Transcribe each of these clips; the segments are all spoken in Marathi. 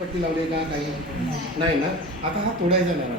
पट्टी लावली का काही नाही ना. आता हा तोडायचा नाही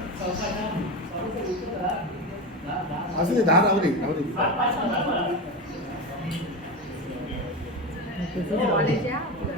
असं ते 10 राहू दे.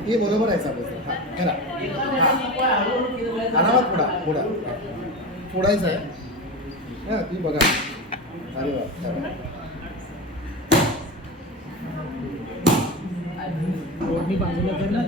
हे बरोबर आहे साहेब. हा करा आरामात फोडा फोडायचं आहे. हा ती बघा. अरे वा रोडनी बाजूला कर ना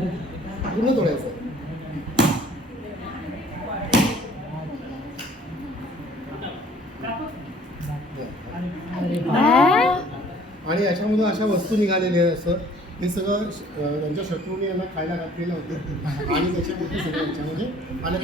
पूर्ण तोडायचं. आणि याच्यामधून अशा वस्तू निघालेल्या आहे. असं हे सगळं त्यांच्या शत्रूने यांना खायला घातलेलं होतं आणि त्याच्यामध्ये सगळं याच्यामध्ये आणि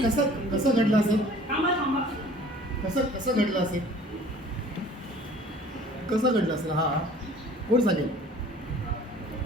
कसं घडलं असेल कसं घडलं असेल कसं घडलं असेल. हा कोण सांगेल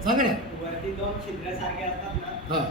सांगा ना. हां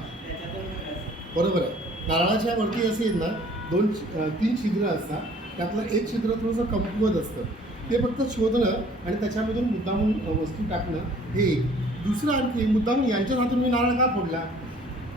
बरोबर आहे. नारळाच्या वरती असेल ना 2-3 छिद्र असतात. त्यातलं एक छिद्र थोडंसं कमकुवत असतं. ते फक्त शोधणं आणि त्याच्यामधून मुद्दामून वस्तू टाकणं हे एक. दुसरं आणखी मुद्दामून यांच्याच हातून मी नारळ का फोडला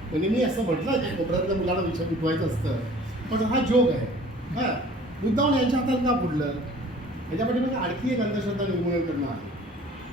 म्हणजे मी असं म्हटलं की कोपऱ्यातल्या मुलाला उठवायचं असतं पण हा जोग आहे. हां मुद्दामून यांच्या हातात का फोडलं याच्यामध्ये मग आणखी एक अंधश्रद्धा निर्मूलन करणं आहे.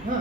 हां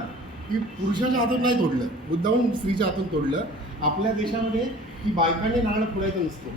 की पुरुषाच्या हातून नाही तोडलं मुद्दामून स्त्रीच्या हातून तोडलं. आपल्या देशामध्ये की बायकांनी नारळ फोडायचं नसतो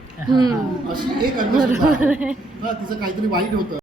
अशी एक अंधश्रद्धा आहे. हां तिचं काहीतरी वाईट होतं.